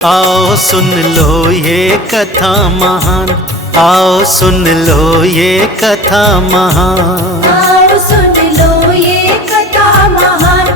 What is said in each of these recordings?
आओ सुन लो ये कथा महान, आओ सुन लो ये कथा महान। आओ सुन लो ये कथा महान,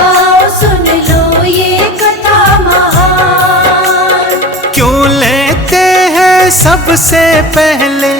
आओ सुन लो ये कथा महान। क्यों लेते हैं सबसे पहले,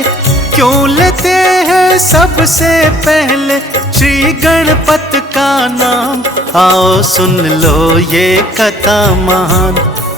क्यों लेते हैं सबसे पहले श्री गणपति का नाम। आओ सुन लो ये कथा महान,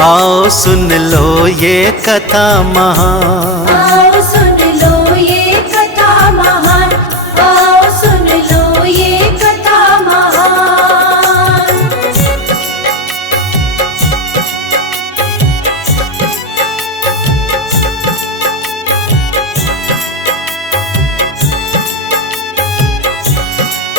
आओ सुन लो ये कथा महान। आओ सुन लो ये कथा महान, आओ सुन लो ये कथा महान।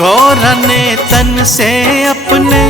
गौरा ने तन से अपने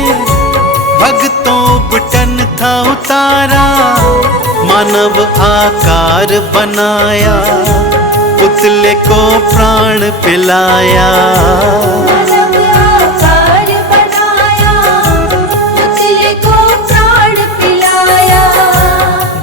भक्तों बटन था उतारा, मानव आकार बनाया, पुतले को प्राण पिलाया। मानव आकार बनाया, पुतले को प्राण पिलाया।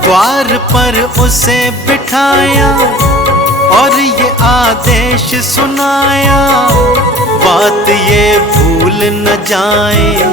द्वार पर उसे बिठाया और ये आदेश सुनाया, बात ये भूल न जाए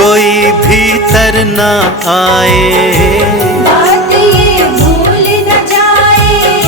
कोई भीतर न आए। बात ये भूल न जाए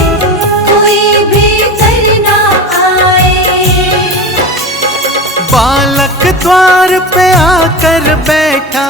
कोई भीतर न आए। बालक द्वार पे आकर बैठा,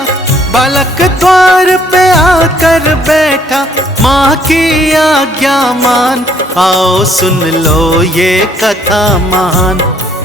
बालक द्वार पे आकर बैठा, माँ की आज्ञा मान। आओ सुन लो ये कथा महान,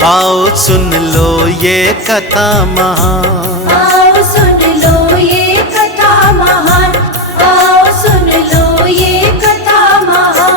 आओ सुन लो ये कथा महान। आओ सुन लो ये कथा महान, आओ सुन लो ये कथा महान।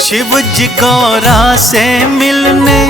शिव जी गौरा से मिलने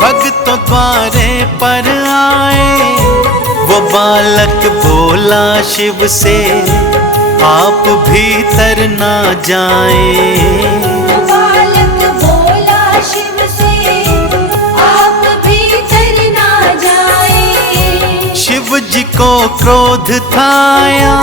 भक्तों द्वारे पर आए, वो बालक बोला शिव से आप भीतर ना जाए। बालक बोला शिव से आप भीतर ना जाए। शिव जी को क्रोध था आया,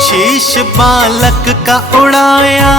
शीश बालक का उड़ाया,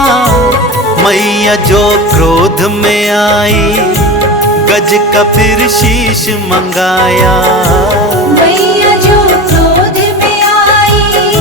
मैया जो क्रोध में आई, गज का फिर शीश मंगाया। मैया जो क्रोध में आई,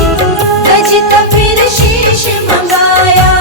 गज का फिर शीश मंगाया।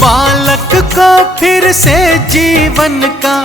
बालक को फिर से जीवन का,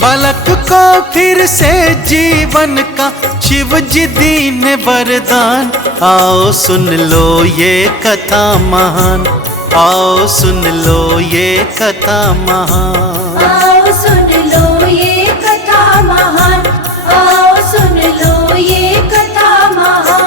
बालक को फिर से जीवन का शिव जी दीन वरदान। आओ सुन लो ये कथा महान, आओ सुन लो ये कथा महान। आओ सुन लो ये कथा महान, आओ सुन लो ये कथा महान।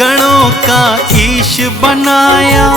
गणों का ईश बनाया,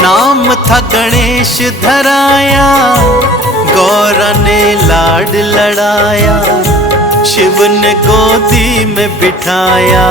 नाम था गणेश धराया, गौरा ने लाड लड़ाया, शिव ने गोदी में बिठाया।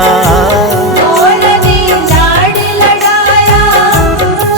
गौरा ने लाड लड़ाया,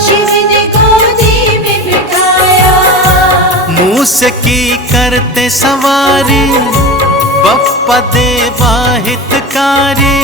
शिव ने गोदी में बिठाया। मुँह से की करते सवारी, बप्पा देवा हितकारी,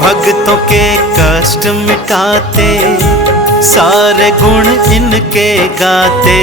भक्तों के कष्ट मिटाते, सारे गुण इनके गाते।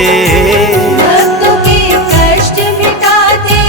भक्तों के कष्ट मिटाते,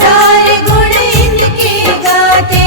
सारे गुण इनके गाते।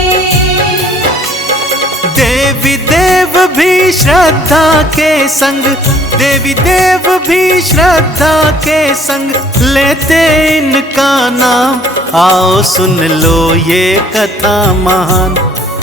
देवी देव भी श्रद्धा के संग, देवी देव भी श्रद्धा के संग, लेते इनका नाम। आओ सुन लो ये कथा महान,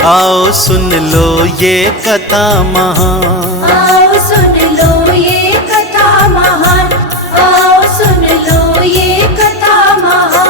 आओ सुन लो ये कथा महान। आओ सुन लो ये कथा महान, आओ सुन लो ये कथा महान।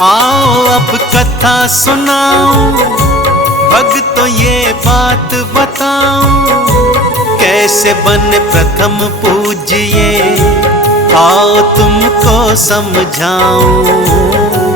आओ अब कथा सुनाऊं, भक्तों ये बात बताऊं, कैसे बने प्रथम पूज्य, आओ तुमको समझाऊं।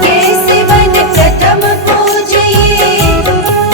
कैसे बने प्रथम पूज्य,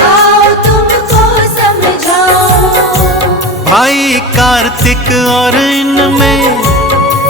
आओ तुमको समझाऊं। भाई कार्तिक और इनमें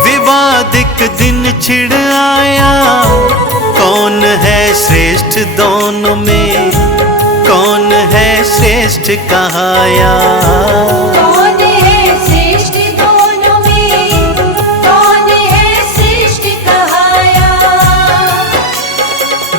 विवादिक दिन छिड़ आया, कौन है श्रेष्ठ दोनों में, कौन है श्रेष्ठ कहाया। कौन है श्रेष्ठ दोनों में, कौन है श्रेष्ठ कहाया।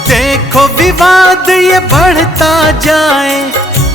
देखो विवाद ये बढ़ता जाए,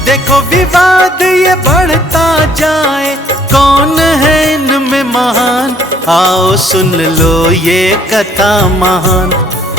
देखो विवाद ये बढ़ता जाए, कौन है इनमें महान, आओ सुन लो ये कथा महान,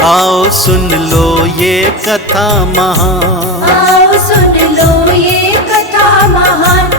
आओ सुन लो ये कथा महान। आओ सुन लो ये कथा महान,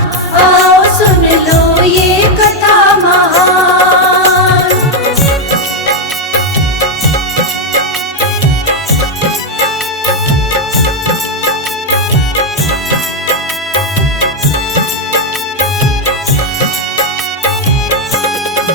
आओ सुन लो ये कथा महान।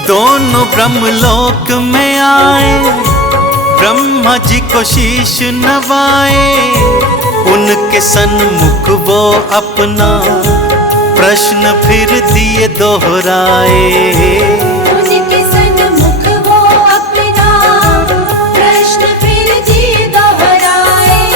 दोनों ब्रह्मलोक में आए, ब्रह्मा जी को शीश नवाए, उनके सन्मुख वो अपना प्रश्न फिर दिए दोहराए। उनके सन्मुख वो अपना प्रश्न फिर दिए दोहराए।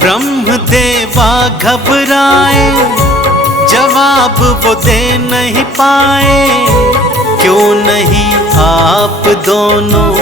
ब्रह्म देवा घबराए, जवाब वो दे नहीं पाए, क्यों नहीं आप दोनों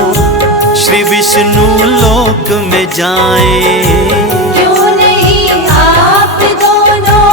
श्री विष्णु लोक में जाएं। क्यों नहीं आप दोनों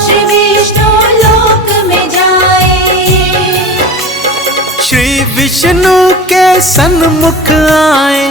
श्री विष्णु लोक में जाएं। श्री विष्णु के सन्मुख आए,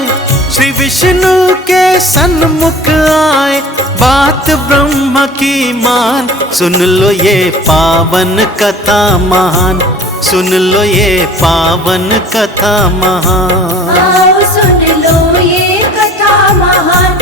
श्री विष्णु के सन्मुख आए, बात ब्रह्म की मान, सुन लो ये पावन कथा महान, सुन लो ये पावन कथा महान। आओ सुन लो ये कथा महान,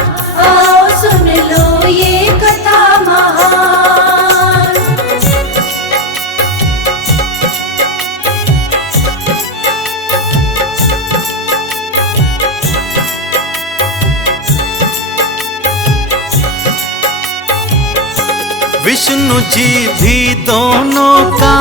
आओ सुन लो ये कथा महान। विष्णु जी भी दोनों का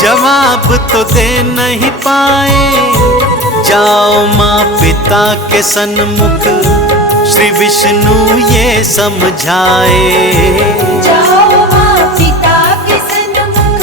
जवाब तो दे नहीं पाए, जाओ माँ पिता के सन्मुख श्री विष्णु ये समझाए। जाओ माँ पिता के सन्मुख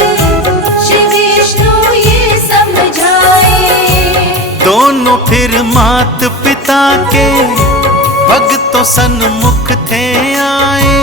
श्री विष्णु ये समझाए। दोनों फिर मात पिता के भक्तों सन्मुख थे आए,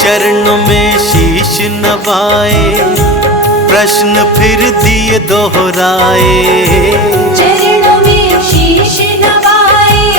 चरणों में शीश नवाए, प्रश्न फिर दिए दोहराए। चरणों में शीश नवाए,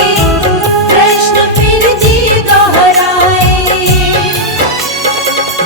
प्रश्न फिर दिए दोहराए।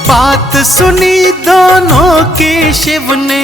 बात सुनी दोनों की शिव ने,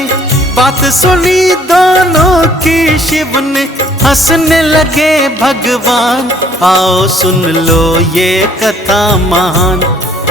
बात सुनी दोनों की शिव ने, हंसने लगे भगवान, आओ सुन लो ये कथा महान,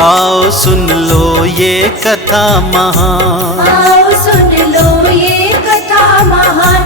आओ सुन लो ये कथा महान। आओ सुन लो ये कथा महान,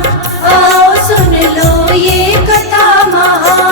आओ सुन लो ये कथा महान।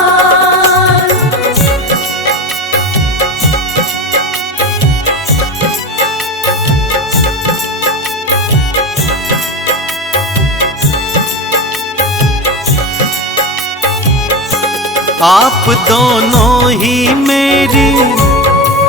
आप दोनों ही मेरी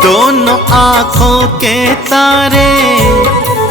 दोनों आँखों के तारे,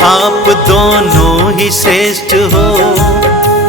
आप दोनों ही श्रेष्ठ हो,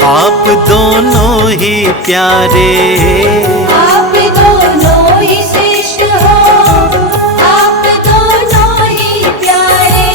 आप दोनों ही प्यारे। आप दोनों ही श्रेष्ठ हो, आप दोनों ही प्यारे।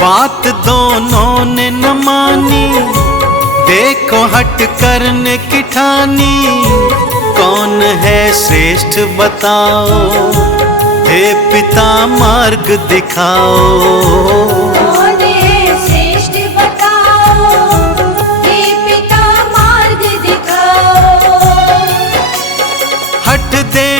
बात दोनों ने न मानी, देखो हट करने की ठानी, कौन है श्रेष्ठ बताओ, हे पिता मार्ग दिखाओ। कौन है श्रेष्ठ बताओ, हे पिता मार्ग दिखाओ।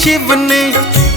शिव ने,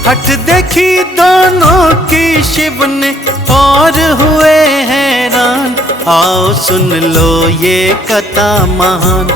हट देखी दोनों की शिव ने, और हुए हैरान। आओ सुन लो ये कथा महान,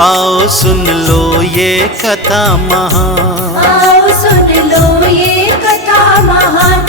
आओ सुन लो ये कथा महान। आओ सुन लो ये कथा महान,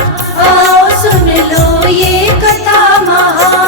आओ सुन लो ये कथा महान।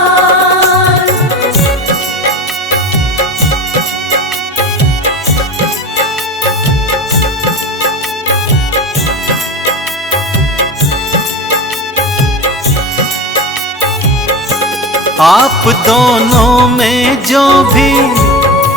आप दोनों में जो भी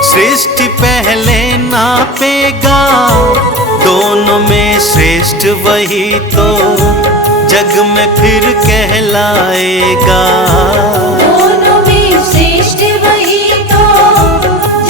सृष्टि पहले नापेगा, दोनों में श्रेष्ठ वही तो जग में फिर कहलाएगा। दोनों में श्रेष्ठ वही तो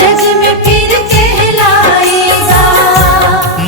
जग में फिर कहलाएगा।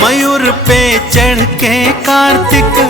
मयूर पे चढ़ के कार्तिक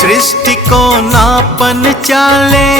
सृष्टि को नापन चाले,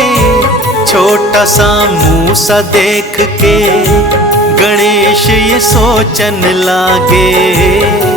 छोटा सा मूसा देख के गणेश ये सोचन लागे।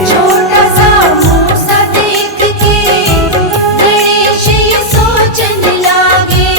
छोटा सा मूसा देख के गणेश ये सोचन लागे।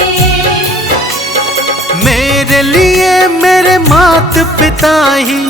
मेरे लिए मेरे मात पिता ही,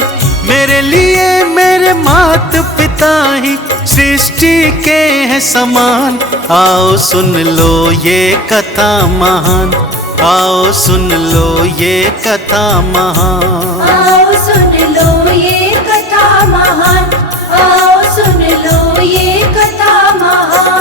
मेरे लिए मेरे मात पिता ही सृष्टि के हैं समान। आओ सुन लो ये कथा महान, आओ सुन लो ये कथा महान। आओ सुन लो ये कथा महान, आओ सुन लो ये कथा महान।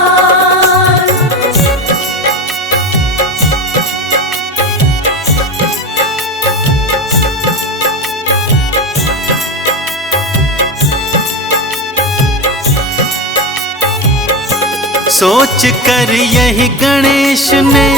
सोच कर यही गणेश ने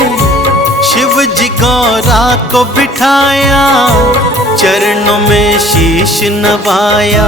शिव जी गौरा को बिठाया, चरणों में शीश नवाया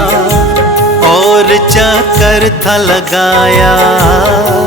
और चक्कर था लगाया।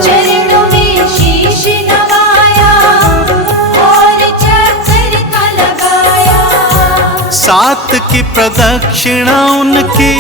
चरणों में शीश नवाया और चक्कर था लगाया। 7 की प्रदक्षिणा उनकी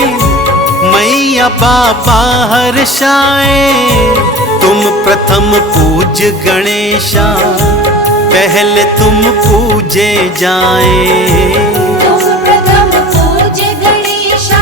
मैया बाबा हर्षाए। तुम प्रथम पूज गणेशा, पहले तुम पूजे जाए। तुम प्रथम पूज गणेशा,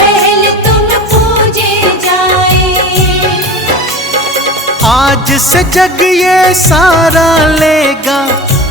पहले तुम पूजे जाए। आज से जग ये सारा लेगा,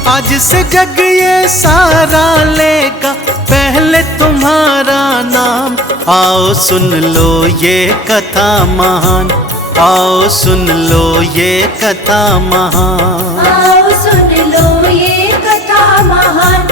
आज से जग ये सारा लेगा पहले तुम्हारा नाम। आओ सुन लो ये कथा महान, आओ सुन लो ये कथा महान। आओ सुन लो ये कथा महान,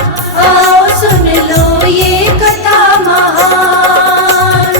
आओ सुन लो ये कथा महान।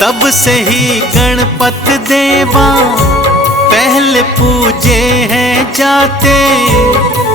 तब से ही गणपत देवा पहले पूजे हैं जाते।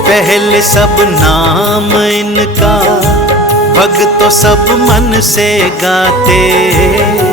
पहले सब नाम इनका भक्तों सब मन से गाते।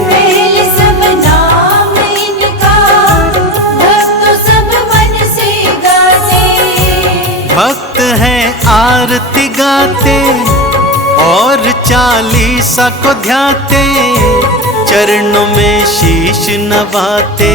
पहले सब नाम इनका भक्तों सब मन से गाते। भक्त हैं आरती गाते और 40 को ध्याते। चरणों में शीश नवाते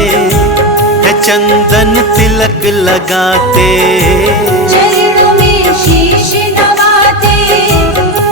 है चंदन तिलक लगाते। चरणों में शीश नवाते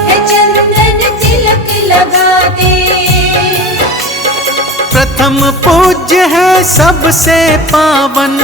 है चंदन तिलक लगाते। प्रथम पूज्य है सबसे पावन,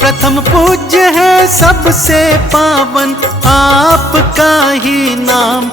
प्रथम पूज्य है सबसे पावन आपका ही नाम।